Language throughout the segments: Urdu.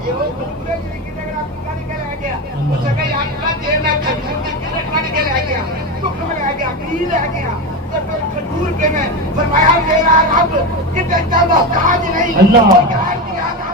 یہ وہ دوسرے کی جگہ کھانے کے لے گیا اس کا یاترا دیر میں کھانے کے لے گیا دکھ میں لے گیا پیر لے گیا تو پھر کھجور کے میں فرمایا میرا رب کہ دیتا محتاج نہیں اللہ دیا تھا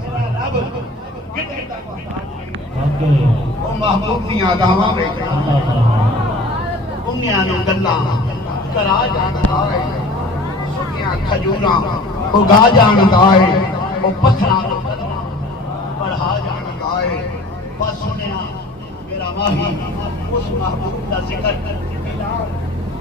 میرا رب کہ دیتا محتاج نہیں وہ محبوب دیا دعوا بیٹھا انہیاں نو گلاں کرا جاندا ہے سکیاں کھجوراں اگا جاندا ہے او پتھراں پڑھا جاندا ہے بس سنیا میرا ماہی اس محبوب دا ذکر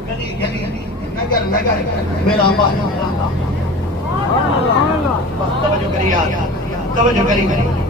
گلی گلی نگر نگر میرا ماہی توجہ کری توجہ کری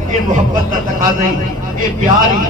اے محبت دا تقاضا اے پیاری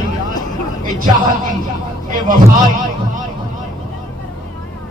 اے چاہتی اے وفائی